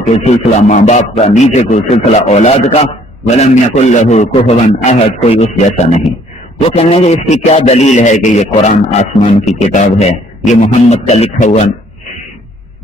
اوپر کوئی سلسلہ ماں باپ کا، نیچے کوئی سلسلہ اولاد کا، ولم یکن لہ کفوا احد، کوئی اس جیسا نہیں۔ وہ کہنے کہ اس کی کیا دلیل ہے کہ یہ قرآن آسمان کی کتاب ہے، یہ محمد کا لکھا ہوا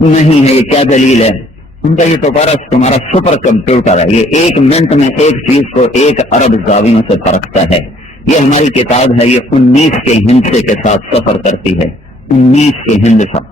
نہیں ہے، یہ کیا دلیل ہے؟ ان کا یہ تو تمہارا سپر کمپیوٹر ہے، یہ 1 منٹ میں ایک چیز کو 1 ارب زاویوں سے پرکھتا ہے۔ یہ ہماری کتاب ہے، یہ 19 کے ہندسے کے ساتھ سفر کرتی ہے، 19 کے ہندسہ۔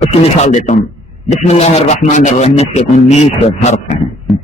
اس کی مثال دیتا ہوں، بسم اللہ الرحمن الرحیم کے 19 حرف ہیں۔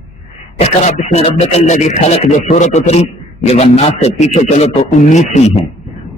اقرا بسم ربک الذی خلق جو سورت اتری، یہ والناس سے پیچھے چلو تو 19 ہی ہیں۔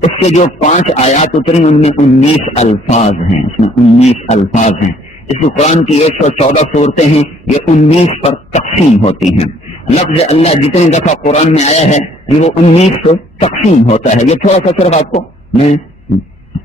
اس کے جو 5 آیات اتری ان میں 19 الفاظ ہیں، اس میں 19 الفاظ ہیں۔ اس میں قرآن کی 114 صورتیں ہیں، یہ 19 پر تقسیم ہوتی ہیں۔ لفظ اللہ جتنی دفعہ قرآن میں آیا ہے یہ وہ 19 پر تقسیم ہوتا ہے۔ یہ تھوڑا سا صرف آپ کو میں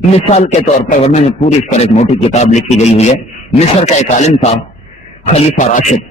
مثال کے طور پر، ورنہ پوری اس پر ایک موٹی کتاب لکھی گئی ہوئی ہے۔ مصر کا ایک عالم تھا خلیفہ راشد،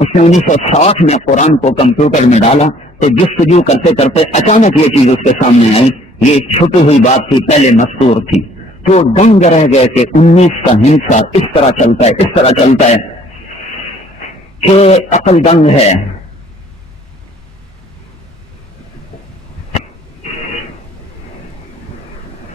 اس نے 1960 میں قرآن کو کمپیوٹر میں ڈالا تو جستجو کرتے کرتے اچانک یہ چیز اس کے سامنے آئی، یہ چھپی ہوئی بات تھی، پہلے مستور تھی، تو دنگ رہ گئے کہ 19 کا ہندسہ اس طرح چلتا ہے، اس طرح چلتا ہے کہ عقل دنگ ہے۔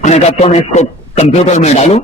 میں نے کہا تم اس کو کمپیوٹر میں ڈالو،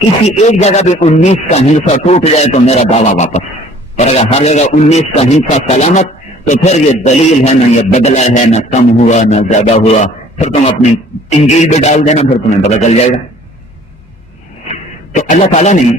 کسی ایک جگہ بھی 19 کا ہندسہ ٹوٹ جائے تو میرا دعویٰ واپس، اور اگر ہر جگہ 19 کا ہندسہ سلامت تو پھر یہ دلیل ہے، نہ یہ بدلہ ہے، نہ کم ہوا نہ زیادہ ہوا، پھر تم اپنی انجیل بھی ڈال دینا، پھر تمہیں پتہ چل جائے گا۔ تو اللہ تعالیٰ نے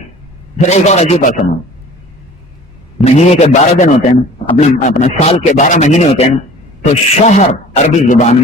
پھر ایک اور عجیب بات سنا، مہینے کے 12 دن ہوتے ہیں، اپنے سال کے 12 مہینے ہوتے ہیں، تو شہر عربی زبان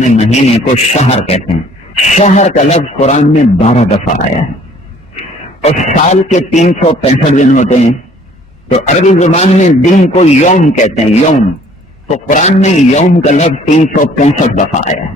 میں مہینے کو شہر کہتے ہیں۔ شہر کا لفظ قرآن میں 12 دفعہ آیا ہے، اور سال کے 365 دن ہوتے ہیں، تو عربی زبان میں دن کو یوم کہتے ہیں، یوم، تو قرآن میں یوم کا لفظ 365 دفعہ آیا ہے،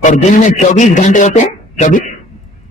اور دن میں 24 گھنٹے ہوتے ہیں، 24،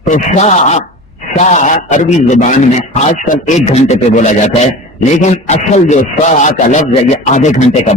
تو سا عربی زبان میں آج کل 1 گھنٹے پہ بولا جاتا ہے، لیکن اصل جو سا کا لفظ ہے یہ آدھے گھنٹے کا،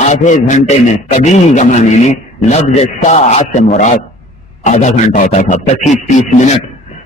آدھے گھنٹے میں قدیم زمانے میں لفظ سا سے مراد آدھا گھنٹہ ہوتا تھا، 25-30 منٹ۔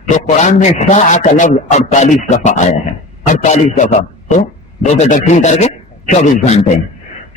تو قرآن میں سا کا لفظ 48 دفعہ آیا ہے، 48 دفعہ، تو 2 پہ تقسیم کر کے 24 گھنٹے۔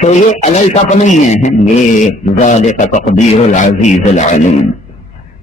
تو یہ الگ نہیں ہے، یہ ذالک تقدیر العزیز العلیم،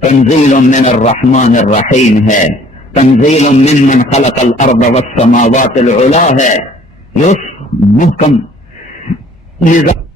تنزیل من الرحمن الرحیم ہے، تنزیل ممن خلق الارض والسماوات العلا ہے، یہ محکم نظام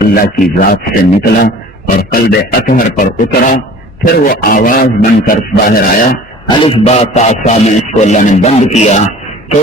اللہ کی ذات سے نکلا اور قلب اطہر پر اترا، پھر وہ آواز بن کر باہر آیا۔ الف با تا سا میں اس کو اللہ نے بند کیا، تو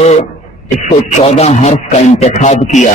اس کو 14 حرف کا انتخاب کیا،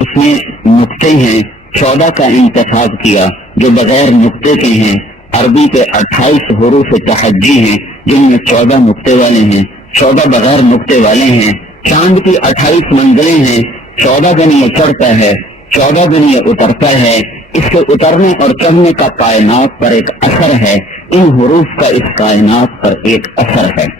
اس میں نقطے ہیں، 14 کا انتخاب کیا جو بغیر نقطے کے ہیں۔ عربی کے 28 حروف تہجی ہیں جن میں 14 نقطے والے ہیں، 14 بغیر نقطے والے ہیں۔ چاند کی 28 منزلیں ہیں، 14 دن یہ چڑھتا ہے، 14 دن یہ اترتا ہے۔ اس کے اترنے اور چڑھنے کا کائنات پر ایک اثر ہے، ان حروف کا اس کائنات پر ایک اثر ہے۔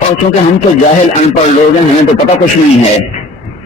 اور چونکہ ہم تو جاہل ان پڑھ لوگ ہیں، ہمیں تو پتہ کچھ نہیں ہے۔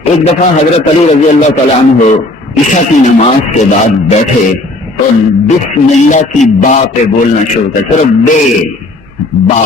ایک دفعہ حضرت علی رضی اللہ تعالیٰ عنہ عشاء کی نماز کے بعد بیٹھے تو بسم اللہ کی با پہ بولنا شروع کر، صرف بے با،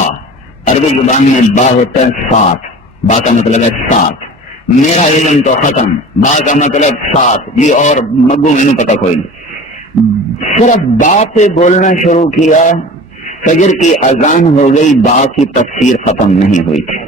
عربی زبان میں با ہوتا ہے 7، با کا مطلب ہے 7، میرا علم تو ختم، با کا مطلب 7، یہ اور مگو میں پتہ کوئی نہیں، صرف با پہ بولنا شروع کیا۔ فجر کی اذان ہو گئی، با کی تفسیر ختم نہیں ہوئی تھی۔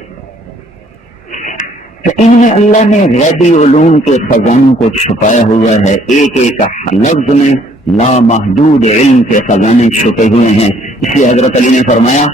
تو ان میں اللہ نے غیبی علوم کے خزانوں کو چھپایا ہوا ہے، ایک ایک لفظ میں لامحدود علم کے خزانے چھپے ہوئے ہیں۔ اس لیے حضرت علی نے فرمایا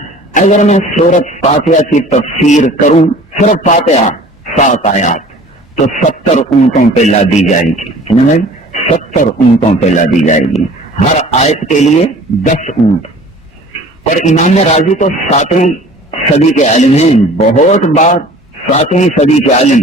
اگر میں سورۃ فاتحہ کی تفسیر کروں، صرف فاتحہ 7 آیات، تو 70 اونٹوں پہ لا دی جائے گی، 70 اونٹوں پہ لا دی جائے گی، ہر آیت کے لیے 10 اونٹ۔ اور امام راضی تو 7ویں صدی کے عالم ہیں، بہت بات 7ویں صدی کے عالم۔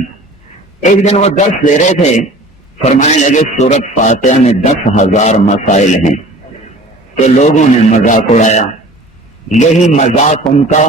ایک دن وہ درس دے رہے تھے، فرمانے لگے سورۃ فاتحہ میں 10,000 مسائل ہیں، تو لوگوں نے مذاق اڑایا۔ یہی مذاق ان کا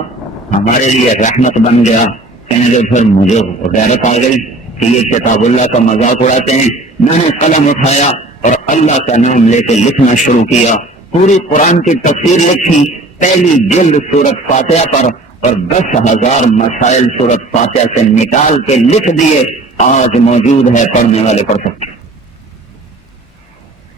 ہمارے لیے رحمت بن گیا۔ کہنے لگے پھر مجھے غیرت آ گئی کہ یہ کتاب اللہ کا مذاق اڑاتے ہیں۔ میں نے قلم اٹھایا اور اللہ کا نام لے کے لکھنا شروع کیا. پوری قرآن کی تفسیر لکھی پہلی جلد سورت فاتحہ پر اور 10,000 مسائل سورت فاتحہ سے نکال کے لکھ دیے. آج موجود ہے, پڑھنے والے پڑھ سکتے.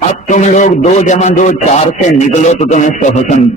اب تم لوگ 2 + 2 4 سے نکلو تو تمہیں اس کا حسن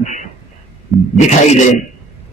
دکھائی دے,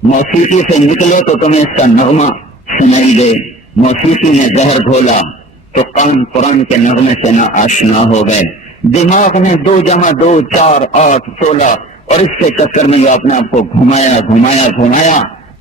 موسیقی سے نکلو تو تمہیں اس کا نغمہ سنائی دے. موسیقی نے زہر گھولا تو کان قرآن کے نغمے سے نہ آشنا ہو گئے. دماغ نے 2 + 2 4 8 16 اور اس کے چکر میں جو اپنے آپ کو گھمایا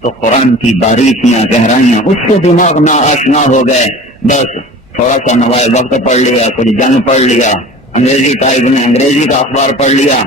تو قرآن کی باریکیاں گہرائیاں اس سے دماغ نہ آشنا ہو گئے. بس تھوڑا سا نوائے وقت پڑھ لیا, کچھ جنگ پڑھ لیا, انگریزی ٹائپ میں انگریزی کا اخبار پڑھ لیا,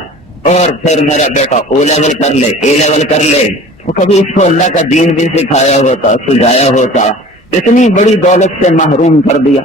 اور پھر میرا بیٹا او لیول کر لے, اے لیول کر لے. تو کبھی اس کو اللہ کا دین بھی سکھایا ہوتا, سجایا ہوتا. اتنی بڑی دولت سے محروم کر دیا,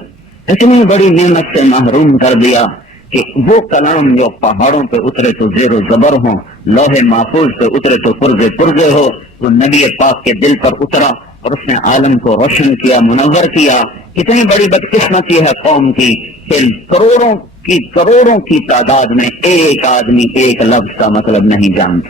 اتنی بڑی نعمت سے محروم کر دیا کہ وہ کلام جو پہاڑوں پہ اترے تو زیر و زبر ہو, لوح محفوظ پہ اترے تو پرزے ہو, وہ نبی پاک کے دل پر اترا اور اس نے عالم کو روشن کیا, منور کیا. کتنی بڑی بدقسمتی ہے قوم کی کہ کروڑوں کی تعداد میں ایک آدمی ایک لفظ کا مطلب نہیں جانتا.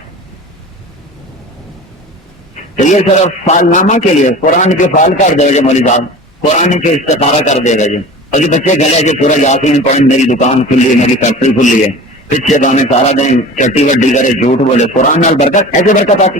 تو یہ صرف فال نامہ کے لیے قرآن کے فال کر دے گا مولوی صاحب, قرآن کے استخارہ کر دے گا جی. اور یہ بچے گلے جو پورا یاسین پڑھیں, میری دکان کھلی ہے, میری فیکٹری کھلی ہے, پیچھے بانے سارا دن چٹی وڈی کرے, جھوٹ بولے. قرآن نال برکت, ایسے برکت آتی.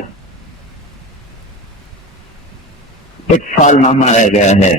کچھ فال نامہ رہ گیا ہے,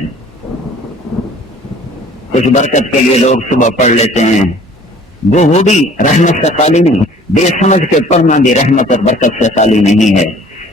کچھ برکت کے لیے لوگ صبح پڑھ لیتے ہیں, وہ بھی رحمت سے خالی نہیں. بے سمجھ کے پڑھنا بھی رحمت اور برکت سے خالی نہیں ہے.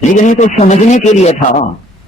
لیکن یہ تو سمجھنے کے لیے تھا,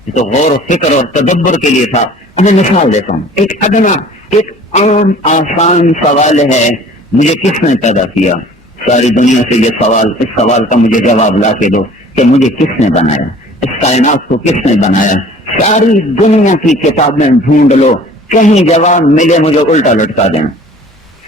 یہ تو غور و فکر اور تدبر کے لیے تھا. میں مثال دیتا ہوں. ایک ادنا, ایک عام آسان سوال ہے, مجھے کس نے پیدا کیا؟ ساری دنیا سے یہ سوال, اس سوال کا مجھے جواب لا کے دو کہ مجھے کس نے بنایا, اس کائنات کو کس نے بنایا. ساری دنیا کی کتابیں ڈھونڈ لو, کہیں جواب ملے مجھے الٹا لٹکا دینا.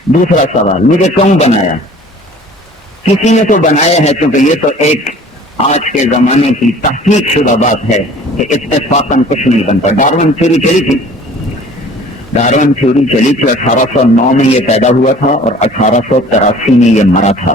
دوسرا سوال, مجھے کیوں بنایا؟ کسی نے تو بنایا ہے, کیونکہ یہ تو ایک آج کے زمانے کی تحقیق شدہ بات ہے کہ اتفاقاً کچھ نہیں بنتا. ڈارون تھیوری چلی تھی, 1809 میں یہ پیدا ہوا تھا اور 1883 میں یہ مرا تھا.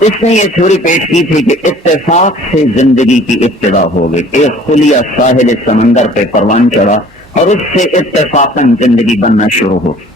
اس نے یہ تھیوری پیش کی تھی کہ اتفاق سے زندگی کی ابتدا ہو گئی. ایک خلیہ ساحل سمندر پہ پروان چڑھا اور اس سے اتفاقاً زندگی بننا شروع ہو گئی,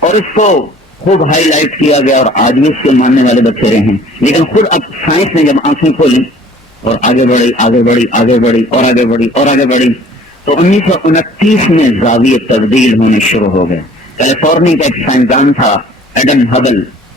اور اس کو خوب ہائی لائٹ کیا گیا اور آج بھی اس کے ماننے والے بچے رہے ہیں. لیکن خود اب سائنس نے جب آنکھیں کھولی اور آگے بڑھی تو 1929 میں زاویے تبدیل ہونے شروع ہو گئے. کیلیفورنیا کا ایک سائنسدان تھا ایڈم ہبل,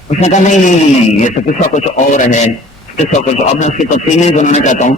اس نے کہا نہیں, یہ تو قصہ کچھ اور ہے, اب میں اس کی تفصیل نہیں سنانا چاہتا ہوں,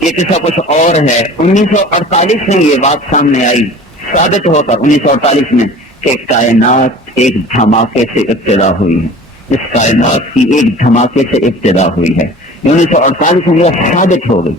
یہ قصہ کچھ اور ہے. 1948 میں یہ بات سامنے آئی, ثابت ہو کر 1948 میں کہ کائنات ایک دھماکے سے ابتدا ہوئی ہے. اس کائنات کی ایک دھماکے سے ابتدا ہوئی ہے. 1948 میں یہ ثابت ہو گئی.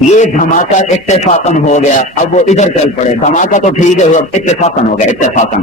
یہ دھماکہ اتفاقاً ہو گیا. اب وہ ادھر چل پڑے, دھماکہ تو ٹھیک ہے, وہ اتفاقاً ہو گیا, اتفاقاً.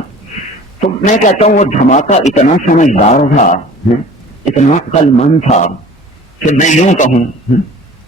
تو میں کہتا ہوں وہ دھماکہ اتنا سمجھدار تھا, اتنا عقل مند تھا کہ میں یوں کہوں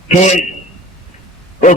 کہ وہ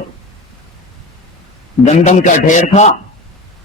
گندم کا ڈھیر تھا,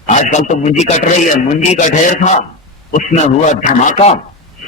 آج کل تو منجی کٹ رہی ہے, منجی کا ڈھیر تھا, اس میں ہوا دھماکہ,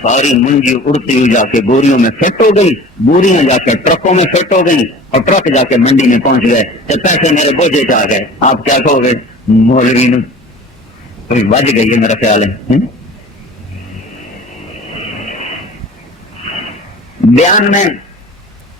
ساری منجی اڑتی ہوئی جا کے بوریوں میں فٹ ہو گئی, بوریاں جا کے ٹرکوں میں فٹ ہو گئی, اور ٹرک جا کے منڈی میں پہنچ گئے. تو پیسے میرے بوجھے چ آ گئے. آپ کیا کہو گے؟ مولوی نے کوئی بج گئی ہے میرا خیال ہے. بیان میں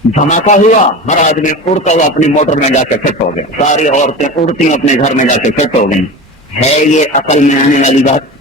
دھماکہ ہوا, ہر آدمی اڑتا ہوا اپنی موٹر میں جا کے فٹ ہو گئے, ساری عورتیں اڑتی اپنے گھر میں جا کے فٹ ہو گئیں. ہے یہ عقل میں آنے والی بات؟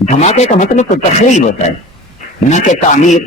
دھماکے کا مطلب تو تخریب ہوتا ہے, نہ کہ تعمیر.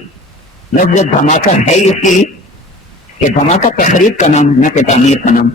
لفظ دھماکہ ہے اس کی کہ دھماکہ تخریب کا نام, نہ کہ تعمیر کا نام.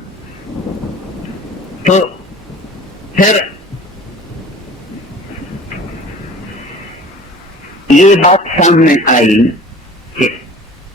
تو پھر یہ بات سامنے آئی کہ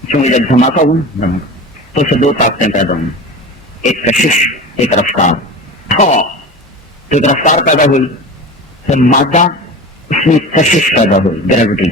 چونکہ جب دھماکہ ہوا تو اسے 2 طاقتیں پیدا ہوئی, ایک کشش, ایک رفتار. تو ایک رفتار پیدا ہوئی, پھر مادہ, اس میں کشش پیدا ہوئی, گریوٹی.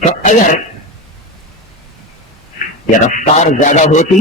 تو اگر یہ رفتار زیادہ ہوتی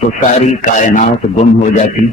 تو ساری کائنات گم ہو جاتی,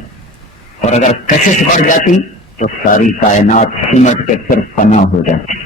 اور اگر کشش بڑھ جاتی تو ساری کائنات سمٹ کے پھر فنا ہو جاتی.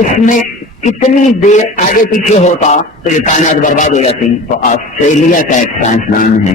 اس میں کتنی دیر آگے پیچھے ہوتا تو یہ کائنات برباد ہو جاتی. تو آسٹریلیا کا ایک سائنسدان ہے,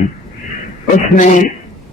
اس نے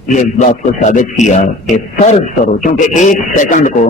یہ بات کو ثابت کیا کہ فرض کرو, کیونکہ ایک سیکنڈ کو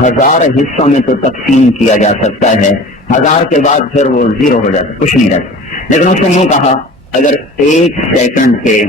1000 حصوں میں تو تقسیم کیا جا سکتا ہے, 1000 کے بعد پھر وہ زیرو ہو جاتا, کچھ نہیں رہتا. لیکن اس نے یہ کہا اگر ایک سیکنڈ کے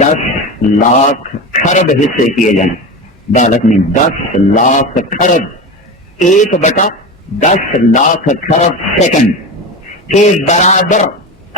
10 لاکھ کھرب حصے کیے جائیں, عدالت میں 10 لاکھ کھرب, 1/10 لاکھ کھرب سیکنڈ کے برابر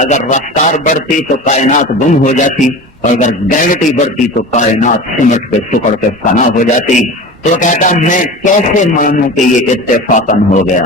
اگر رفتار بڑھتی تو کائنات گم ہو جاتی, اور اگر گریوٹی بڑھتی تو کائنات سمٹ کے سکڑ کے فنا ہو جاتی. تو کہتا میں کیسے مانوں کہ یہ اتفاقاً ہو گیا.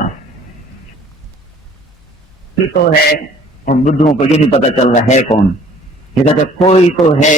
یہ تو ہے, اور بدھوں کو یہ نہیں پتا چل رہا ہے کون. یہ کہتے کوئی تو ہے,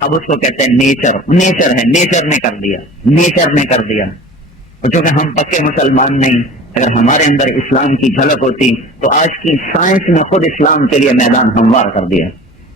اب اس کو کہتے ہیں نیچر. نیچر ہے, نیچر نے کر دیا, نیچر نے کر دیا. اور چونکہ ہم پکے مسلمان نہیں, اگر ہمارے اندر اسلام کی جھلک ہوتی تو آج کی سائنس نے خود اسلام کے لیے میدان ہموار کر دیا,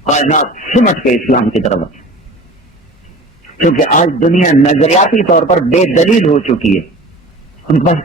کائنات سمٹ کے اسلام کی طرف. کیونکہ آج دنیا نظریاتی طور پر بے دلیل ہو چکی ہے, ان کے پاس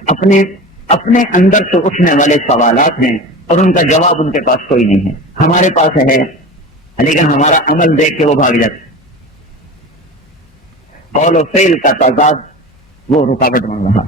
اپنے اندر سے اٹھنے والے سوالات ہیں اور ان کا جواب ان کے پاس کوئی نہیں ہے. ہمارے پاس ہے لیکن ہمارا عمل دیکھ کے وہ بھاگ جاتے. قول و فعل کا تضاد وہ رکاوٹ بن رہا.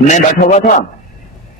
میں بیٹھا ہوا تھا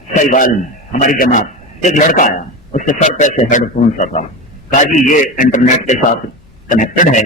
سیوال میں, ہماری جماعت, ایک لڑکا آیا, اس کے سر پہ سے ہیڈ فون سا تھا. کہا جی یہ انٹرنیٹ کے ساتھ کنیکٹڈ ہے,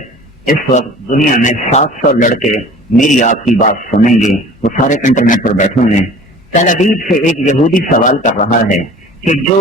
اس وقت دنیا میں 700 لڑکے میری آپ کی بات سنیں گے, وہ سارے انٹرنیٹ پر بیٹھے ہوئے ہیں. تل ابیب سے ایک یہودی سوال کر رہا ہے کہ جو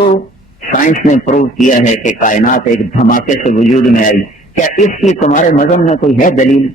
سائنس نے پروو کیا ہے کہ کائنات ایک دھماکے سے وجود میں آئی, کیا اس کی تمہارے مذہب میں کوئی ہے دلیل؟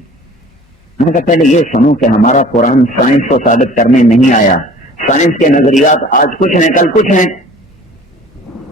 میں نے کہا پہلے یہ سنو کہ ہمارا قرآن سائنس کو ثابت کرنے نہیں آیا. سائنس کے نظریات آج کچھ ہیں کل کچھ ہیں.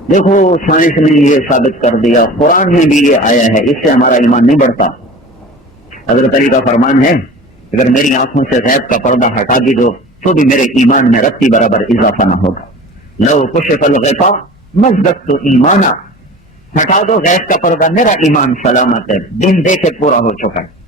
دیکھو سائنس نے یہ ثابت کر دیا, قرآن میں بھی یہ آیا ہے, اس سے ہمارا ایمان نہیں بڑھتا. حضرت علی کا فرمان ہے اگر میری آنکھوں سے غیب کا پردہ ہٹا بھی دو تو بھی میرے ایمان میں رتی برابر اضافہ نہ ہوگا. لو کشف الغطاء مزددت ایمانا, ہٹا دو غیب کا پردہ, میرا ایمان سلامت ہے, دن دیکھے پورا ہو چکا ہے.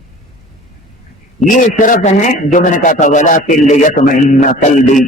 یہ صرف ہیں جو میں نے کہا تھا ولکن لیطمئن قلبی.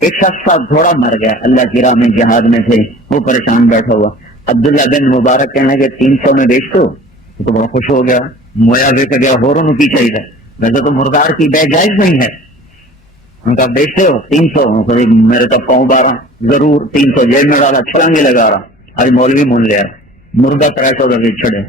ایک شخص کا گھوڑا مر گیا, اللہ کی راہ میں جہاد میں تھے, وہ پریشان بیٹھا ہوا. عبداللہ بن مبارک کہنے لگے 300 میں بیچ دو, تو بڑا خوش ہو گیا, مویا بے کے گیا ہوروں میں پیچھے ادھر. ویسے تو مردار کی بے جائز نہیں ہے, ان کا بیچتے ہو 300, میرے تو پاؤں 12, ضرور 300 جیب میں ڈالا, چھلانگے لگا رہا. آج مولوی مون لیا, مردہ 300 کا چھڑے.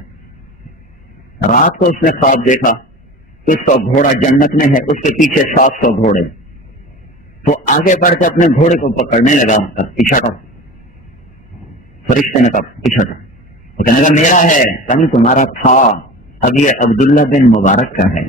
رات کو اس نے خواب دیکھا اس کا گھوڑا جنت میں ہے, اس کے پیچھے 700 گھوڑے. تو آگے بڑھ کے اپنے گھوڑے کو پکڑنے لگا, پیچھا تھا فرشتے نے کہا پیچھا تھا, وہ کہنے لگا میرا ہے. کہیں تمہارا تھا, اب یہ عبداللہ بن مبارک کا ہے.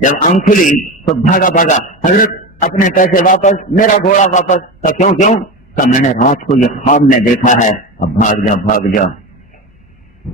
جب آنکھ کھلی تو بھاگا بھاگا, حضرت اپنے پیسے واپس, میرا گھوڑا واپس. کیوں کیوں؟ کہ میں نے رات کو یہ خواب میں دیکھا ہے. اب بھاگ جا بھاگ جا,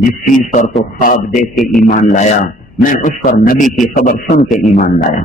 جس چیز پر تو خواب دیکھ کے ایمان لایا میں اس پر نبی کی خبر سن کے ایمان لایا.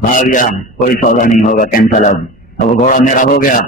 بھاگ جا, کوئی سودا نہیں ہوگا, کینسل. اب وہ گھوڑا میرا ہو گیا.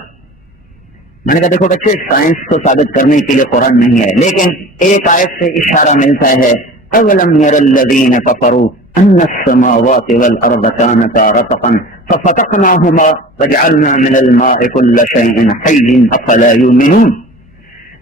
میں نے کہا دیکھو بچے, سائنس کو ثابت کرنے کے لیے قرآن نہیں ہے, لیکن ایک آیت سے اشارہ ملتا ہے. اولم یر الذین کفروا ان السماوات والارض كانتا رتقا ففتقناهما وجعلنا من الماء كل شيء حي افلا يؤمنون.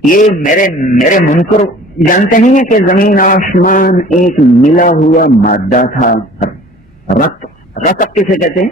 یہ میرے منکر جانتے نہیں ہیں کہ زمین آسمان ایک ملا ہوا مادہ تھا. رتق کسے کہتے ہیں؟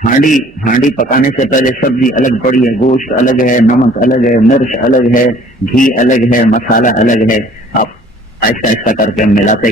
ہانڈی پکانے سے پہلے سبزی الگ پڑی ہے, گوشت الگ ہے, نمک الگ ہے, مرچ الگ ہے, گھی الگ ہے, مسالہ الگ ہے. آپ آہستہ آہستہ کر کے ملاتے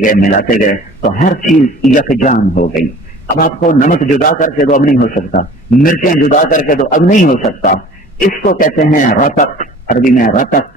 گئے تو ہر چیز یکجان ہو گئی. اب آپ کو نمک جدا کر کے دو, اب نہیں ہو سکتا. مرچیں جدا کر کے دو, اب نہیں ہو سکتا. اس کو کہتے ہیں رتق, عربی میں رتق.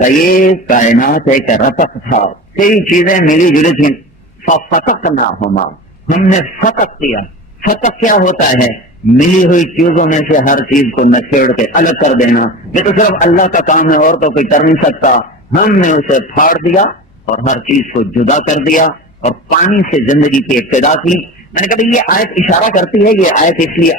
یہ کائنات ایک رتق تھا, کئی چیزیں ملی جلی تھیں. ففتقناہما, ہم نے فتق کیا. فتق کیا ہوتا ہے؟ ملی ہوئی چیزوں میں سے ہر چیز کو نچوڑ کے الگ کر دینا. یہ تو صرف اللہ کا کام ہے, اور تو کوئی کر نہیں سکتا. ہم نے اسے پھاڑ دیا اور ہر چیز کو جدا کر دیا, اور پانی سے زندگی کی ابتدا کی. میں نے کہا یہ آیت اشارہ کرتی ہے, یہ آیت اس لیے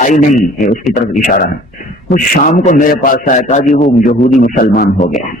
آئی نہیں ہے, اس کی طرف اشارہ ہے. وہ شام کو میرے پاس آیا, کہا جی وہ یہودی مسلمان ہو گیا.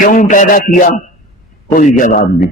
کیوں پیدا کیا؟ کوئی جواب نہیں.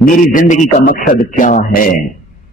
میری زندگی کا مقصد کیا ہے؟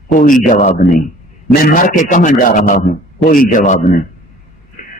کوئی جواب نہیں. میں مر کے کہاں جا رہا ہوں؟ کوئی جواب نہیں.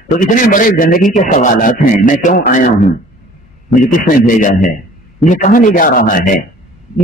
تو اتنے بڑے زندگی کے سوالات ہیں. میں کیوں آیا ہوں؟ مجھے کس نے بھیجا ہے؟ مجھے کہاں لے جا رہا ہے؟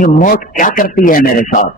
یہ موت کیا کرتی ہے میرے ساتھ؟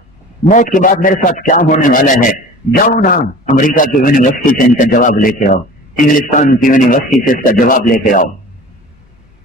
موت کے بعد میرے ساتھ کیا ہونے والا ہے؟ جاؤ نا امریکہ کی یونیورسٹی سے ان کا جواب لے کے آؤ, انگلستان کی یونیورسٹی سے اس کا جواب لے کے آؤ.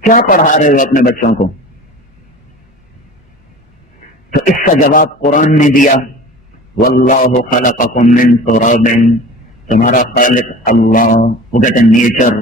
کیا پڑھا رہے ہو اپنے بچوں کو؟ تو اس کا جواب قرآن نے دیا. واللہ خلقکم من تراب, تمہارا خالق اللہ, وہ کہتے ہیں نیچر.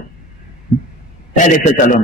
پہلے سے چلو.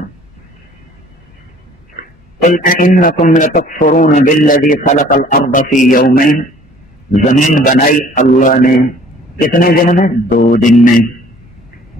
قل انکم لتکفرون بالذی خلق الارض فی یومین, زمین بنائی اللہ نے کتنے دن میں؟ 2 دن میں.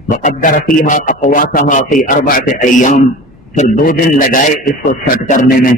وقدر فیہا اقواتہا فی 4 ایام, پھر 2 دن لگائے اس کو سیٹ کرنے میں.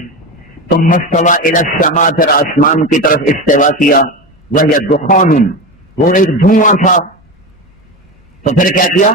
ثم استوى الى السماء, پھر آسمان کی طرف استوا کیا. وہی دخان, وہ ایک دھواں تھا. تو پھر کیا کیا؟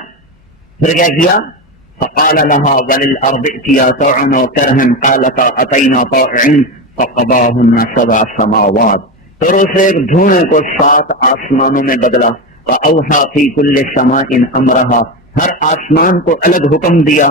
فقال لها وللارض ائتيا طوعا وكرها قالتا اتينا طائعين فقضاهن 7 سماوات. پھر اس ایک دھوئے کو 7 آسمانوں میں بدلا. فاوحى في كل سماء امرها, ہر آسمان کو الگ حکم دیا,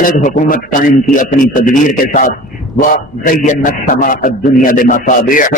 الگ حکومت قائم کی اپنی تدبیر کے ساتھ. وَزَيَّنَّا السَّمَاءَ الدُّنْيَا بِمَصَابِيحَ,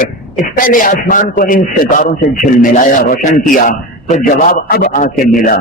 اس پہلے آسمان کو ان ستاروں سے جھلملایا, روشن کیا. تو جواب اب آ کے ملا.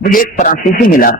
مجھے ایک فرانسیسی ملا,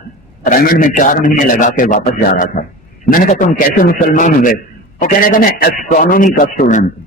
ریمنڈ میں 4 مہینے لگا کے واپس جا رہا تھا. میں نے کہا تم کیسے مسلمان ہوئے؟ وہ کہنے کا میں ایسٹرونومی کا اسٹوڈنٹ ہوں,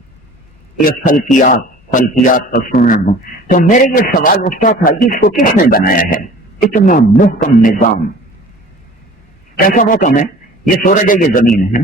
یہ فلکیات کا اسٹوڈنٹ ہوں. تو میرے یہ سوال اٹھتا تھا کہ اس کو کس نے بنایا ہے؟ اتنا محکم نظام, کیسا محکم ہے؟ یہ سورج ہے, یہ زمین ہے.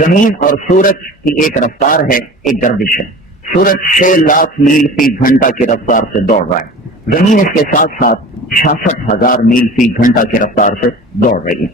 زمین اور سورج کی ایک رفتار ہے, ایک گردش ہے. سورج 6 لاکھ میل فی گھنٹہ کی رفتار سے دوڑ رہا ہے. زمین اس کے ساتھ ساتھ 66,000 میل فی گھنٹہ کی رفتار سے دوڑ رہی ہے,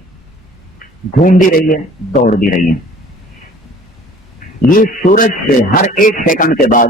گھوم بھی رہی ہے, دوڑ بھی رہی ہے. یہ سورج سے ہر 1 سیکنڈ کے بعد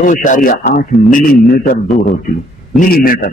2.8 ملی میٹر دور ہوتی ہے. ملی میٹر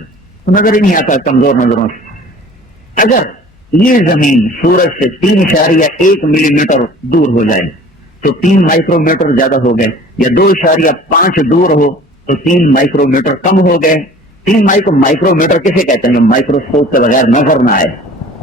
نظر ہی نہیں آتا کمزور نظروں سے. اگر یہ زمین سورج سے 3.1 ملی میٹر دور ہو جائے تو 3 مائکرو میٹر زیادہ ہو گئے, یا 2.5 دور ہو تو 3 مائکرو میٹر کم ہو گئے. 3 مائکرو میٹر کسے کہتے ہیں؟ جو مائکروسکوپ کے بغیر نظر نہ آئے.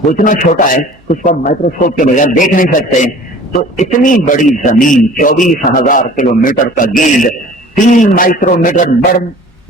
وہ اتنا چھوٹا ہے اس کو مائکروسکوپ کے بغیر دیکھ نہیں سکتے. تو اتنی بڑی زمین 24,000 کلومیٹر کا گیند 3 مائکرو میٹر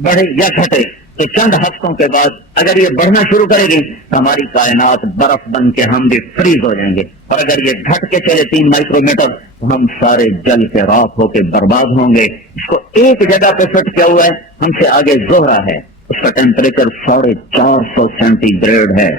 بڑھے یا گھٹے تو چند ہفتوں کے بعد اگر یہ بڑھنا شروع کرے گی تو ہماری کائنات برف بن کے ہم بھی فریز ہو جائیں گے. اور اگر یہ گھٹ کے چلے 3 مائکرو میٹر تو ہم سارے جل کے راکھ ہو کے برباد ہوں گے. اس کو ایک جگہ پہ فٹ کیا ہوا ہے, ہم سے آگے زہرہ ہے, اس کا ٹیمپریچر 450 سینٹی گریڈ ہے.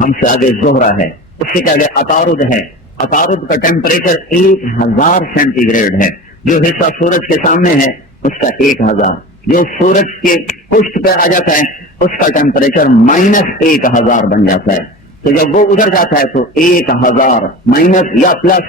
ہم سے آگے زہرہ ہے, اس سے آگے عطارد ہے. عطارد کا ٹیمپریچر 1000 سینٹی گریڈ ہے. جو حصہ سورج کے سامنے ہے اس کا 1000. جو سورج کے پشت پہ آ جاتا ہے اس کا ٹیمپریچر -1000 بن جاتا ہے. تو جب وہ ادھر جاتا ہے تو 1000 مائنس یا پلس.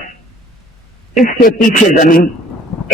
اس کے پیچھے زمین,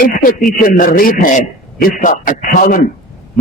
اس کے پیچھے مریخ ہے جس کا 58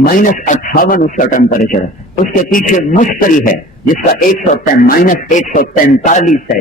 -58 اس کا ٹیمپریچر ہے. اس کے پیچھے مشتری ہے جس کا -143 ہے.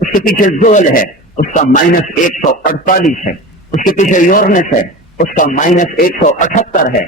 اس کے پیچھے زحل ہے, اس کا -148 ہے. اس کے پیچھے یورنس ہے, اس کا -178 ہے.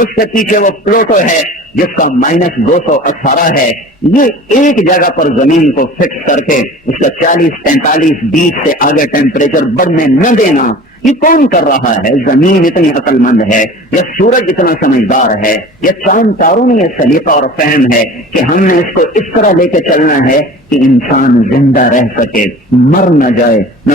اس کے پیچھے وہ پلوٹو ہے جس کا -218 ہے. یہ ایک جگہ پر زمین کو فکس کر کے اس کا 40 45 20 سے آگے ٹیمپریچر بڑھنے نہ دینا, یہ کون کر رہا ہے؟ زمین اتنی عقل مند ہے, یا سورج اتنا سمجھدار ہے, یا چاند تاروں میں یہ سلیقہ اور فہم ہے کہ ہم نے اس کو اس طرح لے کے چلنا ہے کہ انسان زندہ رہ سکے, مر نہ جائے, نہ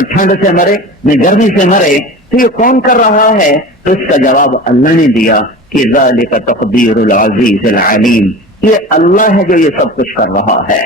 ٹھنڈ سے مرے نہ گرمی سے مرے. تو یہ کون کر رہا ہے؟ تو اس کا جواب اللہ نے دیا کہ ذالک تقدیر العزیز العلیم, یہ اللہ ہے جو یہ سب کچھ کر رہا ہے.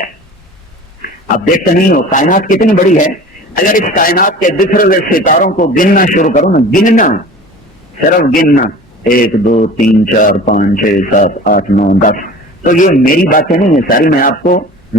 اب دیکھتے نہیں ہو کائنات کتنی بڑی ہے. اگر اس کائنات کے بکھرے ہوئے ستاروں کو گننا شروع کرو نا, گننا, صرف گننا 1 2 3 4 5 6 7 8 9 10, تو یہ میری باتیں نہیں ہے ساری, میں آپ کو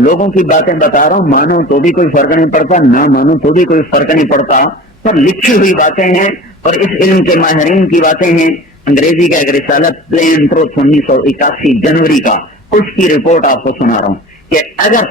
لوگوں کی باتیں بتا رہا ہوں. مانو تو بھی کوئی فرق نہیں پڑتا, نہ مانو تو بھی کوئی فرق نہیں پڑتا, پر لکھی ہوئی باتیں ہیں اور اس علم کے ماہرین کی باتیں ہیں. انگریزی کا ایک رسالہ پلین ٹروتھ 1981 جنوری کا, اس کی رپورٹ آپ کو سنا رہا ہوں کہ اگر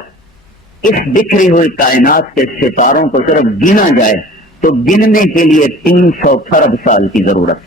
اس بکھری ہوئی کائنات کے ستاروں کو صرف گنا جائے تو گننے کے لیے 300 خرب سال کی ضرورت،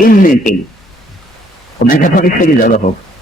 گننے کے لیے. تو میں کہتا ہوں اس سے بھی زیادہ ہوگا.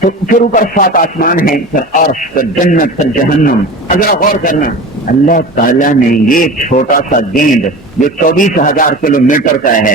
تو پھر اوپر 7 آسمان ہیں، پھر عرش، پھر جنت، پھر جہنم. اگر غور کرنا، اللہ تعالیٰ نے یہ چھوٹا سا گیند جو 24,000 کلومیٹر کا ہے،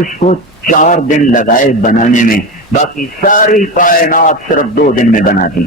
اس کو 4 دن لگائے بنانے میں، باقی ساری کائنات صرف 2 دن میں بنا دی.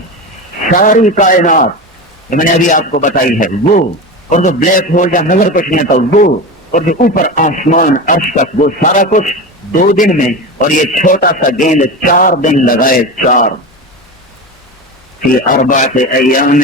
ساری کائنات میں نے ابھی آپ کو بتائی ہے وہ، اور جو بلیک ہول یا نظر کچھ نہیں آتا وہ، اور جو اوپر آسمان عرش تک، وہ سارا کچھ 2 دن میں. اور یہ چھوٹا سا گیند 4 دن لگائے، 4 فی 4 ایام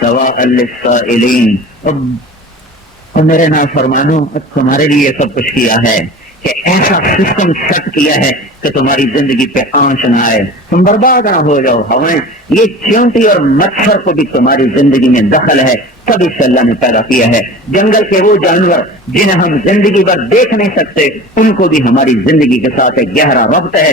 سواء للسائلین. اور میرے نافرمانوں، تمہارے لیے سب کچھ کیا ہے کہ ایسا سسٹم سیٹ کیا ہے کہ تمہاری زندگی پہ آنچ نہ آئے، تم برباد نہ ہو جاؤ. ہوائیں، یہ چیونٹی اور مچھر کو بھی تمہاری زندگی میں دخل ہے، تب اس سے اللہ نے پیدا کیا ہے. جنگل کے وہ جانور جنہیں ہم زندگی بھر دیکھ نہیں سکتے، ان کو بھی ہماری زندگی کے ساتھ ایک گہرا ربط ہے،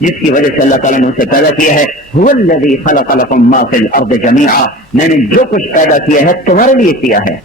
جس کی وجہ سے اللہ تعالیٰ نے اسے پیدا کیا ہے. هو الذی خلق لکم ما فی الارض جمیعا، میں نے جو کچھ پیدا کیا ہے تمہارے لیے کیا ہے.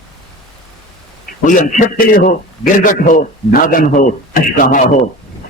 وہ یہ چھپکلی ہو، گرگٹ ہو، ناگن ہو، اشکہا ہو،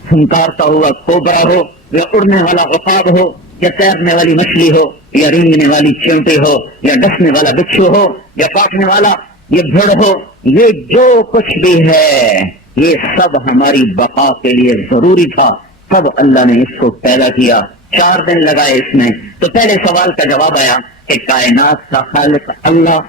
پھنکارتا ہوا کوبرا ہو، یا اڑنے والا عقاب ہو، یا تیرنے والی مچھلی ہو، یا رینگنے والی چیونٹی ہو، یا ڈسنے والا بچھو ہو، یا کاٹنے والا یہ بھیڑ ہو، یہ جو کچھ بھی ہے یہ سب ہماری بقا کے لیے ضروری تھا. تب اللہ نے اس کو پیدا کیا، 4 دن لگائے اس میں. تو پہلے سوال کا جواب آیا کہ کائنات کا خالق اللہ.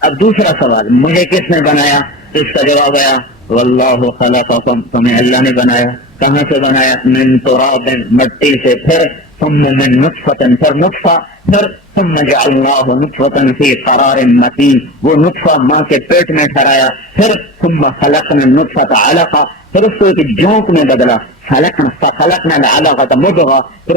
اب دوسرا سوال، مجھے کس نے بنایا؟ تو اس کا جواب آیا واللہ خلقکم، تمہیں اللہ نے بنایا. کہاں سے بنایا؟ من تراب، مٹی سے، پھر ثم من نطفۃ، پھر نطفہ، پھر ثم جعلناہ نطفۃ فی قرار مکین، وہ نطفہ ماں کے پیٹ میں ٹھہرایا. پھر ثم خلقنا النطفۃ علقہ، پھر اس کو ایک جونک میں بدلا، فخلقنا العلقۃ مضغہ، پھر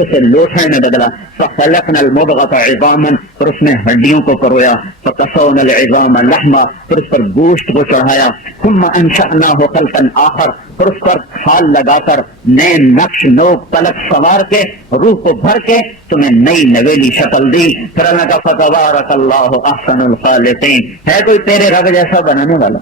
اسے لوٹھے میں بدلا، فخلقنا المضغۃ عظاما، پھر اس میں ہڈیوں کو پرویا، فکسونا العظام لحما، پھر اس پر گوشت کو چڑھایا. ثم انشأناہ خلقا آخر، پھر اس پر کھال لگا کر نئے نقش نوک پلک سوار کے روح کو بھر کے تمہیں نئی نویلی شکل دی. پھر اللہ کا فتبارک اللہ احسن الخالقین. ہے کوئی تیرے رب جیسا بنانے والا؟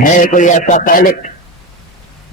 ہے کوئی ایسا خالق؟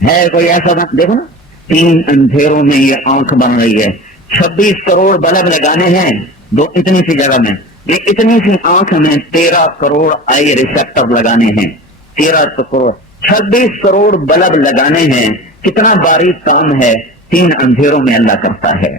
ہے کوئی ایسا دیکھو نا، 3 اندھیروں میں یہ آنکھ بن رہی ہے، 26 کروڑ بلب لگانے ہیں اتنی سی جگہ میں. یہ اتنی سی آنکھ میں 13 کروڑ آئی ریسیپٹر لگانے ہیں، 13 کروڑ، 26 کروڑ بلب لگانے ہیں. کتنا باریک کام ہے، 3 اندھیروں میں اللہ کرتا ہے.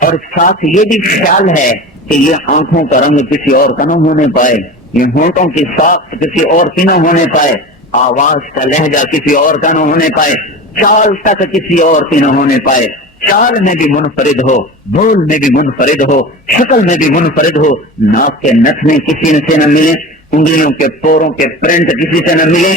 اور ساتھ یہ بھی خیال ہے کہ یہ آنکھوں کا رنگ کسی اور کا نہ ہونے پائے، یہ ہونٹوں کی ساخت کسی اور کی نہ ہونے پائے، آواز کا لہجہ کسی اور کا نہ ہونے پائے، چال تک کسی اور کی نہ ہونے پائے. چال میں بھی منفرد ہو، بول میں بھی منفرد ہو، شکل میں بھی منفرد ہو، ناک کے نتنے کسی سے نہ ملے، انگلیوں کے پوروں کے پرنٹ کسی سے نہ ملے.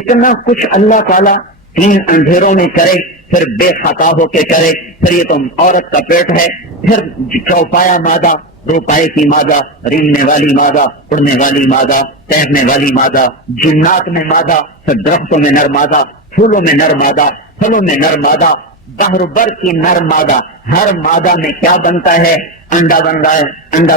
اتنا کچھ اللہ تعالیٰ 3 اندھیروں میں کرے، پھر بے خطا ہو کے کرے. پھر یہ تو عورت کا پیٹ ہے، پھر چوپایا مادہ، 2 پائے کی مادہ، رینگنے والی مادہ، اڑنے والی مادہ، تیرنے والی مادہ، جنات میں مادہ، پھر درختوں میں نر مادہ، پھولوں میں نر مادہ، پھلوں میں نر مادہ، بحر بر کی نر مادہ. ہر مادہ میں کیا بنتا ہے؟ انڈا بن رہا ہے، انڈا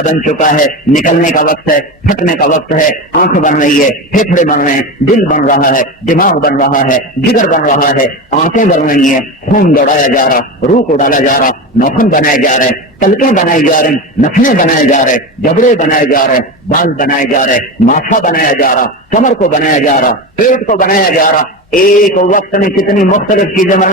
بن چکا ہے، نکلنے کا وقت ہے، پھٹنے کا وقت ہے، آنکھ بن رہی ہے، پھیپھڑے بن رہے ہیں، دل بن رہا ہے، دماغ بن رہا ہے، جگر بن رہا ہے، آنکھیں بن رہی ہیں، خون دوڑایا جا رہا، روح کو ڈالا جا رہا، ناخن بنائے جا رہے ہیں، تلکیں بنائی جا رہی، نخنے بنائے جا رہے، جبڑے بنائے جا رہے، بال بنائے جا رہے، ماتھا بنایا جا رہا، کمر کو بنایا جا رہا، پیٹ کو بنایا جا رہا. ایک وقت میں کتنی مختلف چیزیں بن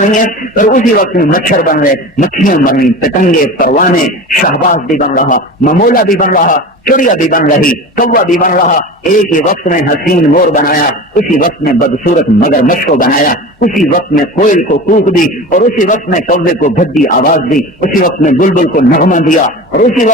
رہی ہیں، اور اسی وقت میں مچھر بن رہے، مکھیاں بن رہی، پتنگے، پروانے، شہباز بھی بن رہا، ممولا بھی بن رہا، چڑیا بھی بن رہی، کوا بھی بن رہا. ایک ہی وقت میں حسین مور بنایا، اسی وقت میں بدصورت مگرمچھ کو بنایا، اسی وقت میں کوئل کو کوک دی، اور اسی وقت میں کوے کو بھدی آواز دی، اسی وقت میں بلبل کو نغمہ دیا، اور اسی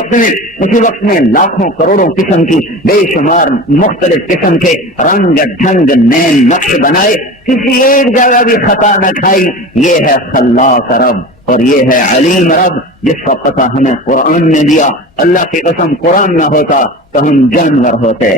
وقت میں لاکھوں کروڑوں قسم کی بے شمار مختلف قسم کے رنگ ڈھنگ نئے نقش بنائے، کسی ایک جگہ بھی خطا نہ کھائی. یہ ہے خلاق رب، اور یہ ہے علیم رب، جس کا پتہ ہمیں قرآن نے دیا. اللہ کی قسم قرآن نہ ہوتا تو ہم جانور ہوتے.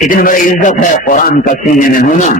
اتنی بڑی عزت ہے قرآن کا سینے میں ہونا.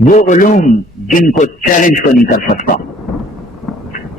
وہ علوم جن کو چیلنج کو نہیں کر سکتا.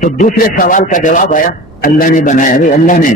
تو دوسرے سوال کا جواب آیا اللہ نے بنایا. بھائی اللہ نے,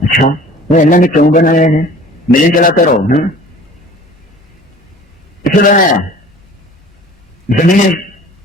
اچھا وہ اللہ نے کیوں بنایا ہے؟ ملیں چلاتے رہو, ہاں اسے بنایا. زمینیں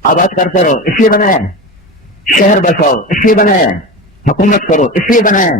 آباد کرتے رہو اس لیے بنایا. شہر بساؤ اس لیے بنایا. حکومت کرو اس لیے بنایا.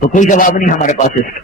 تو کوئی جواب نہیں ہمارے پاس اس کا.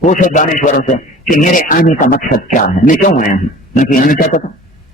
پوچھو دانشوروں سے کہ میرے آنے کا مقصد کیا ہے, میں کیوں آیا ہوں؟ میں کوئی آنا چاہتا تھا,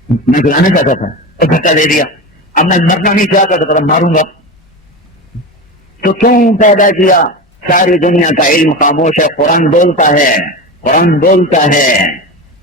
میں کوئی آنا چاہتا تھا, ایک دھکا دے دیا. اب میں مرنا نہیں چاہتا تھا تو ماروں گا. تو کیوں پیدا کیا؟ ساری دنیا کا علم خاموش ہے. قرآن بولتا ہے, قرآن بولتا ہے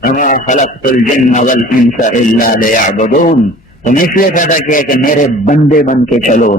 وما خلقت الجن والانس الا ليعبدون. تم اس لیے پیدا کیا کہ میرے بندے بن کے چلو.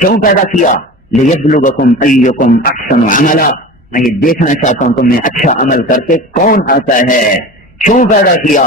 کیوں پیدا کیا؟ لیبلوکم ایکم احسن عملا. میں یہ دیکھنا چاہتا ہوں تم نے اچھا عمل کر کے کون آتا ہے. کیوں پیدا کیا؟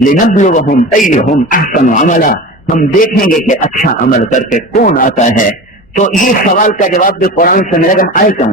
لنبلوہم ایہم احسن عملا. ہم دیکھیں گے کہ اچھا عمل کر کے کون آتا ہے. تو یہ سوال کا جواب بھی قرآن سے ملے گا. آئے کیوں؟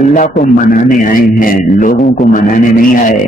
اللہ کو منانے آئے ہیں, لوگوں کو منانے نہیں آئے.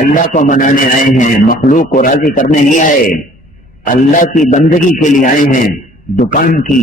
اللہ کو منانے آئے ہیں, مخلوق کو راضی کرنے نہیں آئے. اللہ کی بندگی کے لیے آئے ہیں, دکان کی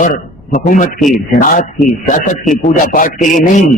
اور حکومت کی, زراعت کی, سیاست کی, پوجا پاٹ کے لیے نہیں.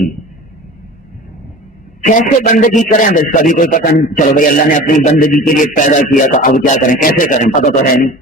کیسے بندگی کریں اس کا بھی کوئی پتہ نہیں. چلو بھائی اللہ نے اپنی بندگی کے لیے پیدا کیا تو اب کیا کریں, کیسے کریں, پتہ تو ہے نہیں.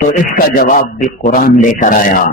تو اس کا جواب بھی قرآن لے کر آیا.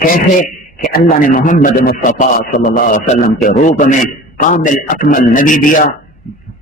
کیسے کہ اللہ نے محمد مصطفیٰ صلی اللہ علیہ وسلم کے روپ میں کامل اکمل نبی دیا.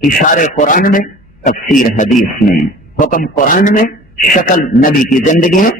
اشارے قرآن میں, تفسیر حدیث میں, حکم قرآن میں, شکل نبی کی زندگی میں.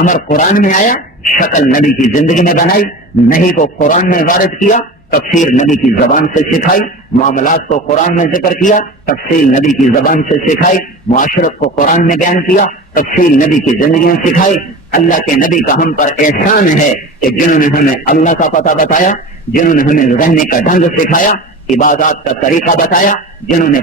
امر قرآن میں آیا, شکل نبی کی زندگی میں بنائی. نہیں کو قرآن میں وارد کیا, تفسیر نبی کی زبان سے سکھائی. معاملات کو قرآن میں ذکر کیا, تفصیل نبی کی زبان سے سکھائی. معاشرت کو قرآن میں بیان کیا, تفصیل نبی کی زندگی میں سکھائی. اللہ کے نبی کا ہم پر احسان ہے کہ جنہوں نے ہمیں اللہ کا پتہ بتایا, جنہوں نے ہمیں رہنے کا ڈھنگ سکھایا, عبادات کا طریقہ بتایا, جنہوں نے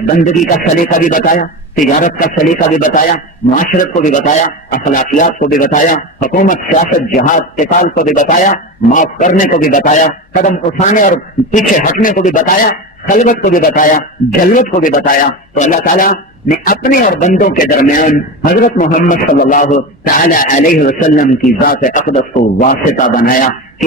بندگی کا سلیقہ بھی بتایا, تجارت کا سلیقہ بھی بتایا, معاشرت کو بھی بتایا, اخلاقیات کو بھی بتایا, حکومت, سیاست, جہاد, قتال کو بھی بتایا, معاف کرنے کو بھی بتایا, قدم اٹھانے اور پیچھے ہٹنے کو بھی بتایا, خلوت کو بھی بتایا, جلوت کو بھی بتایا. تو اللہ تعالیٰ نے اپنے اور بندوں کے درمیان حضرت محمد صلی اللہ تعالی علیہ وسلم کی ذات اقدس کو واسطہ بنایا کہ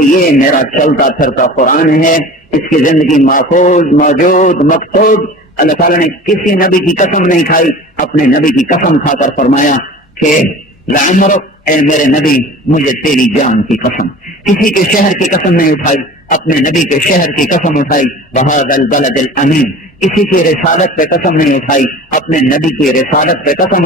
یہ میرا چلتا پھرتا قرآن ہے, اس کی زندگی محفوظ, موجود, مکتوب. اللہ تعالیٰ نے کسی نبی کی قسم نہیں کھائی, اپنے نبی کی قسم کھا کر فرمایا کہ لعمرک, اے میرے نبی مجھے تیری جان کی قسم. کسی کے شہر کی قسم نہیں اٹھائی, اپنے نبی کے شہر کی قسم اٹھائی. وہذا البلد الامین, کسی کی رسالت پہ قسم نہیں اٹھائی, اپنے نبی کی رسالت پہ قسم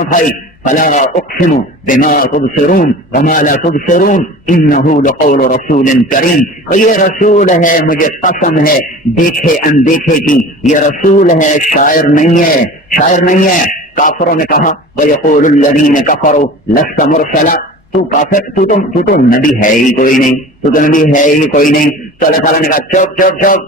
اٹھائی. فلا اقسم بما تبصرون وما لا تبصرون انه لقول رسول کریم. یہ رسول ہے, مجھے قسم ہے دیکھے اندیکھے کی, یہ رسول ہے, شاعر نہیں ہے, شاعر نہیں ہے. کافروں نے کہا وَيَقُولُ الَّذِينَ كَفَرُوا لَسْتَ مُرْسَلًا, تو کافر, تو نبی ہے ہی کوئی نہیں, تو نبی ہے ہی کوئی نہیں. تو اللہ تعالیٰ نے کہا چوپ چوپ چوپ,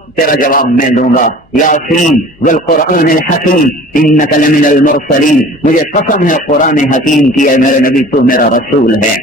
تیرا جواب میں دوں گا. یاسین والقرآن الحکیم انک لمن المرسلین, مجھے قسم ہے قرآن حکیم کی, ہے میرے نبی تو میرا رسول ہے.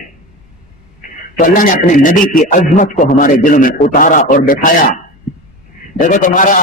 تو اللہ نے اپنے نبی کی عظمت کو ہمارے دلوں میں اتارا اور بٹھایا. دیکھو تمہارا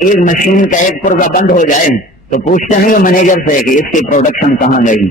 ایک مشین کا ایک پرزہ بند ہو جائے تو پوچھتے نہیں ہو مینیجر سے کہ اس کی پروڈکشن کہاں گئی.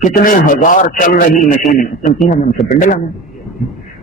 کتنے ہزار چل رہی مشینیں,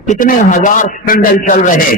کتنے ہزار سپنڈل چل رہے,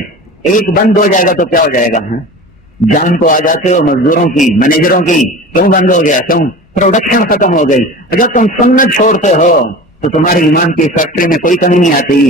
ایک بند ہو جائے گا تو کیا ہو جائے گا؟ جان کو آ جاتے ہو مزدوروں کی, مینیجروں کی, کیوں بند ہو گیا, کیوں پروڈکشن ختم ہو گئی. اگر تم سنت چھوڑتے ہو تو تمہاری ایمان کی فیکٹری میں کوئی کمی نہیں آتی.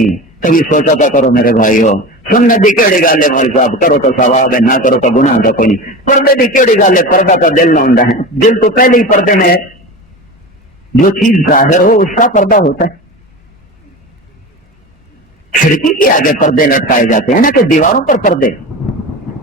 کبھی سوچا تھا کرو میرے بھائیو, سنت دی کیڑی گل ہے مول صاحب, کرو تو ثواب ہے, نہ کرو تو گناہ کا کوئی نہیں. پردے دی کیڑی گل ہے, پردہ تو دل نہ ہوندا ہے, دل تو پہلے ہی پردے میں ہے. جو چیز ظاہر ہو اس کا پردہ ہوتا ہے. کھڑکی کے آگے پردے لٹکائے جاتے ہیں نا کہ دیواروں پر پردے.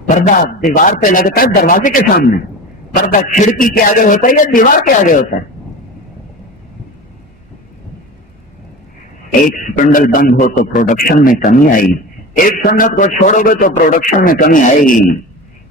پردہ دیوار پہ لگتا ہے دروازے کے سامنے, پردہ کھڑکی کے آگے ہوتا ہے یا دیوار کے آگے ہوتا ہے. ایک سپنڈل بند ہو تو پروڈکشن میں کمی آئی, ایک سنت کو چھوڑو گے تو پروڈکشن میں کمی آئے گی.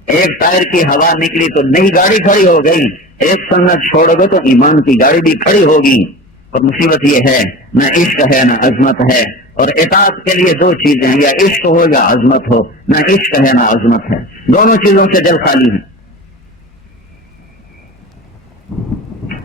ایک ٹائر کی ہوا نکلی تو نئی گاڑی کھڑی ہو گئی, ایک سنت چھوڑو گے تو ایمان کی گاڑی بھی کھڑی ہوگی. اور مصیبت یہ ہے نہ عشق ہے نہ عظمت ہے. اور اطاعت کے لیے دو چیزیں ہیں, یا عشق ہو یا عظمت ہو. نہ عشق ہے نہ عظمت ہے, دونوں چیزوں سے دل خالی ہے.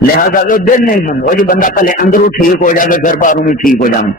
لہذا وہ دل نہیں من وہ جو بندہ پہلے اندروں ٹھیک ہو جائے گھر باروں میں ٹھیک ہو جائیں.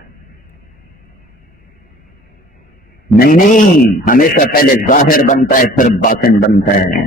نہیں, ہمیشہ پہلے ظاہر بنتا ہے پھر باطن بنتا ہے.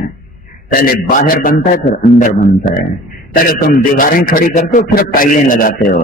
پہلے باہر بنتا ہے پھر اندر بنتا ہے. پہلے تم دیواریں کھڑی کرتے ہو پھر ٹائلیں لگاتے ہو.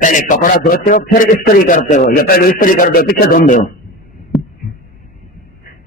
پہلے کپڑا دھوتے ہو پھر استری کرتے ہو, یا پہلے استری کرتے ہو پیچھے دھو دو.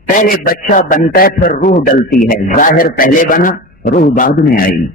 پہلے بچہ بنتا ہے پھر روح ڈلتی ہے. ظاہر پہلے بنا روح بعد میں آئی.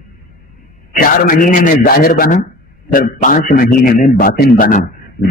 4 مہینے میں ظاہر بنا پھر 5 مہینے میں باطن بنا.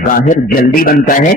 ظاہر جلدی بنتا ہے,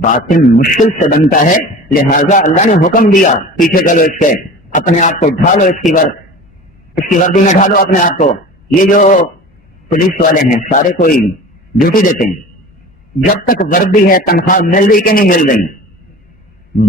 باطن مشکل سے بنتا ہے. لہذا اللہ نے حکم دیا پیچھے چلو اس سے, اپنے آپ کو ڈھالو, اس کی وردی میں ڈھالو اپنے آپ کو. یہ جو پولیس والے ہیں سارے کوئی ڈیوٹی دیتے ہیں, جب تک وردی ہے تنخواہ مل رہی کہ نہیں مل رہی.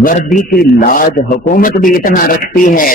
وردی کی لاج حکومت بھی اتنا رکھتی ہے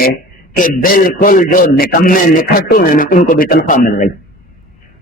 کہ بالکل جو نکمے نکھٹو ہیں نا ان کو بھی تنخواہ مل رہی.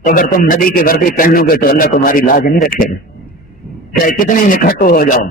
تو اگر تم نبی کی وردی پہنو گے تو اللہ تمہاری لاج نہیں رکھے گا, چاہے کتنے نکھٹو ہو جاؤ.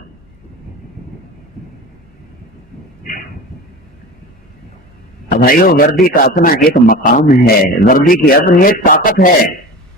بھائیو, وردی کا اپنا ایک مقام ہے, وردی کی اپنی ایک طاقت ہے,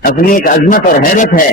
اپنی ایک عظمت اور حیرت ہے.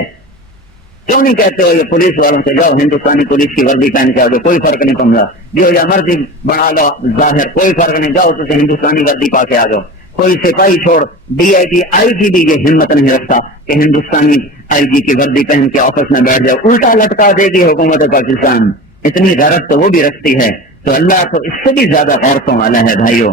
کیوں نہیں کہتے ہو یہ پولیس والوں سے جاؤ ہندوستانی پولیس کی وردی پہن کے آ جاؤ, کوئی فرق نہیں پڑتا. جو یا مرضی بنا لو ظاہر, کوئی فرق نہیں, جاؤ تو ہندوستانی وردی پا کے آ جاؤ. کوئی سپاہی چھوڑ ڈی آئی جی آئی جی بھی یہ ہمت نہیں رکھتا کہ ہندوستانی آئی جی کی وردی پہن کے آفس میں بیٹھ جائے. الٹا لٹکا دے گی حکومت پاکستان. اتنی غیرت تو وہ بھی رکھتی ہے, تو اللہ تو اس سے بھی زیادہ غیرتوں والا ہے بھائیو.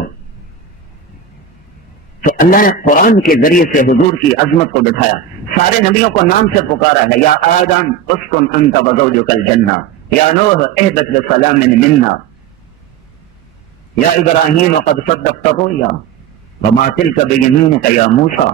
تو اللہ نے قرآن کے ذریعے سے حضور کی عظمت کو بٹھایا. سارے نبیوں کو نام سے پکارا ہے. یا آدم اسکن انت وزوجک الجنہ, یا نوح اہبط بسلام منا, یا ابراہیم قد صدقت الرؤیا وما تلک بیمینک یا موسیٰ,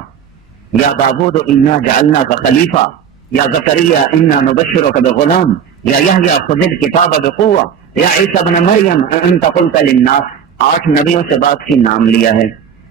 یا داود انا جعلناک خلیفہ, یا زکریا انا نبشرک بغلام, یا یحییٰ خذ الکتاب بقوہ, یا عیسیٰ ابن مریم انت قلت للناس. 8 نبیوں سے بات کی, نام لیا ہے.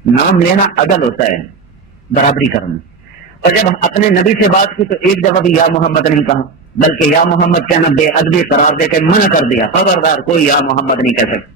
نام لینا عدل ہوتا ہے, برابری کرنا. اور جب اپنے نبی سے بات کی تو ایک دفعہ بھی یا محمد نہیں کہا, بلکہ یا محمد کہنا بے ادبی قرار دے کے منع کر دیا. خبردار کوئی یا محمد نہیں کہہ سکتا,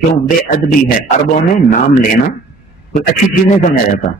کیوں؟ بے ادبی ہے. عربوں میں نام لینا کوئی اچھی چیز نہیں سمجھا جاتا,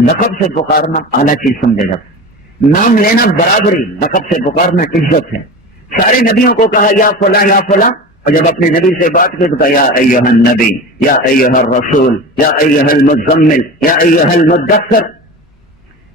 لقب سے پکارنا اعلیٰ چیز سمجھا جاتا. نام لینا برابری, لقب سے پکارنا عزت ہے. سارے نبیوں کو کہا یا فلاں یا فلاں, اور جب اپنے نبی سے بات کی تو کہا یا ایھا النبی, یا ایھا الرسول, یا ایھا المزمل, یا ایھا المدثر.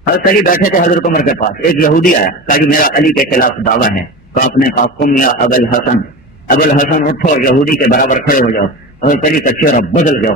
حضرت علی بیٹھے تھے حضرت عمر کے پاس, ایک یہودی آیا, کہا کہ میرا علی کے خلاف دعویٰ ہے. تو آپ نے کہا قم یا ابا الحسن, ابو الحسن اٹھو, یہودی کے برابر کھڑے ہو جاؤ. حضرت علی کا چہرہ بدل گیا,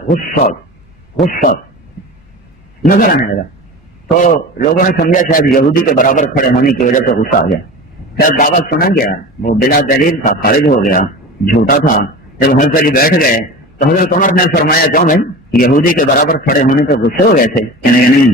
غصہ نظر آنے لگا. تو لوگوں نے سمجھا شاید یہودی کے برابر کھڑے ہونے کی وجہ سے غصہ آ گیا, شاید دعوت سنا گیا, وہ بلا دلیل تھا, خارج ہو گیا, جھوٹا تھا. جب حضرت علی بیٹھ گئے تو حضرت عمر نے فرمایا کیوں بھائی یہودی کے برابر کھڑے ہونے سے غصے ہو گئے تھے؟ کہنے کہ نہیں,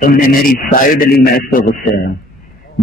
تم نے میری سائڈ لی, میں اس کو غصے ہے.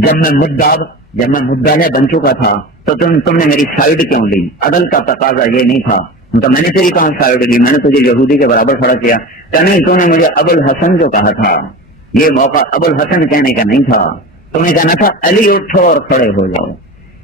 جب میں مدعا بن چکا تھا تو تم نے میری سائڈ کیوں لی؟ عدل کا تقاضا یہ نہیں تھا. تو میں نے تیری کہاں سائڈ لی, میں نے تجھے یہودی کے برابر کھڑا کیا. کہ نہیں, تو نے مجھے ابو الحسن جو کہا تھا, یہ موقع ابو الحسن کہنے کا نہیں تھا. تمہیں کہنا تھا علی اٹھو اور کھڑے ہو جاؤ.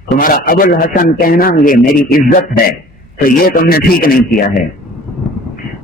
تمہارا ابو الحسن کہنا یہ میری عزت ہے, تو یہ تم نے ٹھیک نہیں کیا ہے.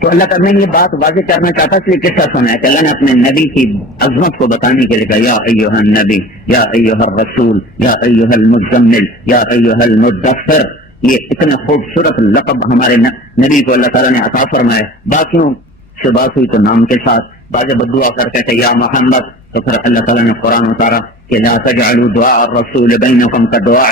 تو اللہ تعالیٰ نے یہ بات واضح کرنا چاہتا اس لیے قصہ سنایا کہ اللہ نے اپنے نبی کی عظمت کو بتانے کے لیے کہا یا ایھا النبی, یا ایھا الرسول, یا ایھا المزمل, یا ایھا المدثر. یہ اتنا خوبصورت لقب ہمارے نبی کو اللہ تعالیٰ نے عطا فرمایا. باقیوں سے بات ہوئی تو نام کے ساتھ, بعض بدعا کر کے کہ یا محمد, تو پھر اللہ تعالیٰ نے قرآن اتارا کہ لا تجعلوا دعاء الرسول بینکم کدعاء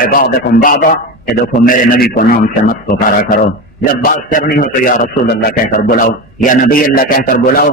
بعضکم بعضا, کہ دیکھو میرے نبی کو نام سے مت پکارا کرو. جب بات کرنی ہو تو یا رسول اللہ کہہ کر بلاؤ, یا نبی اللہ کہہ کر بلاؤ.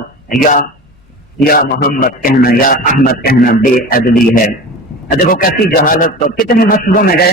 یا محمد کہنا, یا احمد کہنا بے ادبی ہے. دیکھو کیسی جہالت. تو کتنے مسجدوں میں گئے,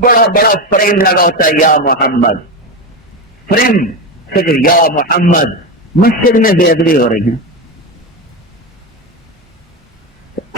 بڑا بڑا فریم لگا ہوتا ہے یا محمد, فریم صرف یا محمد. مسجد میں بے ادبی ہو رہی ہے.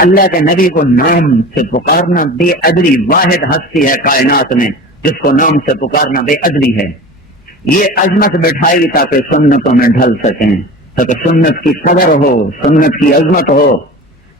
اللہ کے نبی کو نام سے پکارنا بے ادبی. واحد ہستی ہے کائنات میں جس کو نام سے پکارنا بے ادبی ہے. یہ عظمت بٹھائی تاکہ سنتوں میں ڈھل سکیں, تاکہ سنت کی قدر ہو, سنت کی عظمت ہو.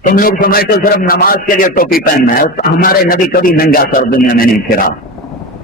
تم لوگ سمجھتے صرف نماز کے لیے ٹوپی پہننا ہے. ہمارے نبی کبھی ننگا سر دنیا میں نہیں پھرا,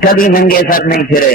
کبھی ننگے سر نہیں پھرے.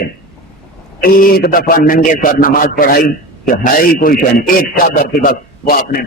ایک دفعہ ننگے سر نماز پڑھائی کہ ہے ہی کوئی شے نہیں, ایک چادر تھی بس, وہ آپ نے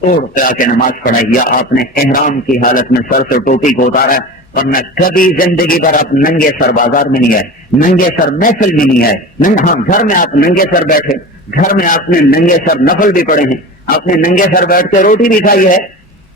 اوڑھ کے آ کے نماز پڑھائی، یا آپ نے احرام کی حالت میں سر سے ٹوپی کو اتارا، ورنہ کبھی زندگی پر آپ ننگے سر بازار میں نہیں آئے، ننگے سر محفل میں نہیں آئے۔ ہاں گھر میں آپ ننگے سر بیٹھے، گھر میں آپ نے ننگے سر نفل بھی پڑھے ہیں، آپ نے ننگے سر بیٹھ کے روٹی بھی کھائی ہے،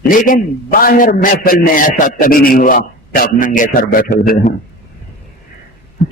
لیکن باہر محفل میں ایسا کبھی نہیں ہوا کہ آپ ننگے سر بیٹھے ہوئے ہوں۔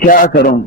کیا کروں،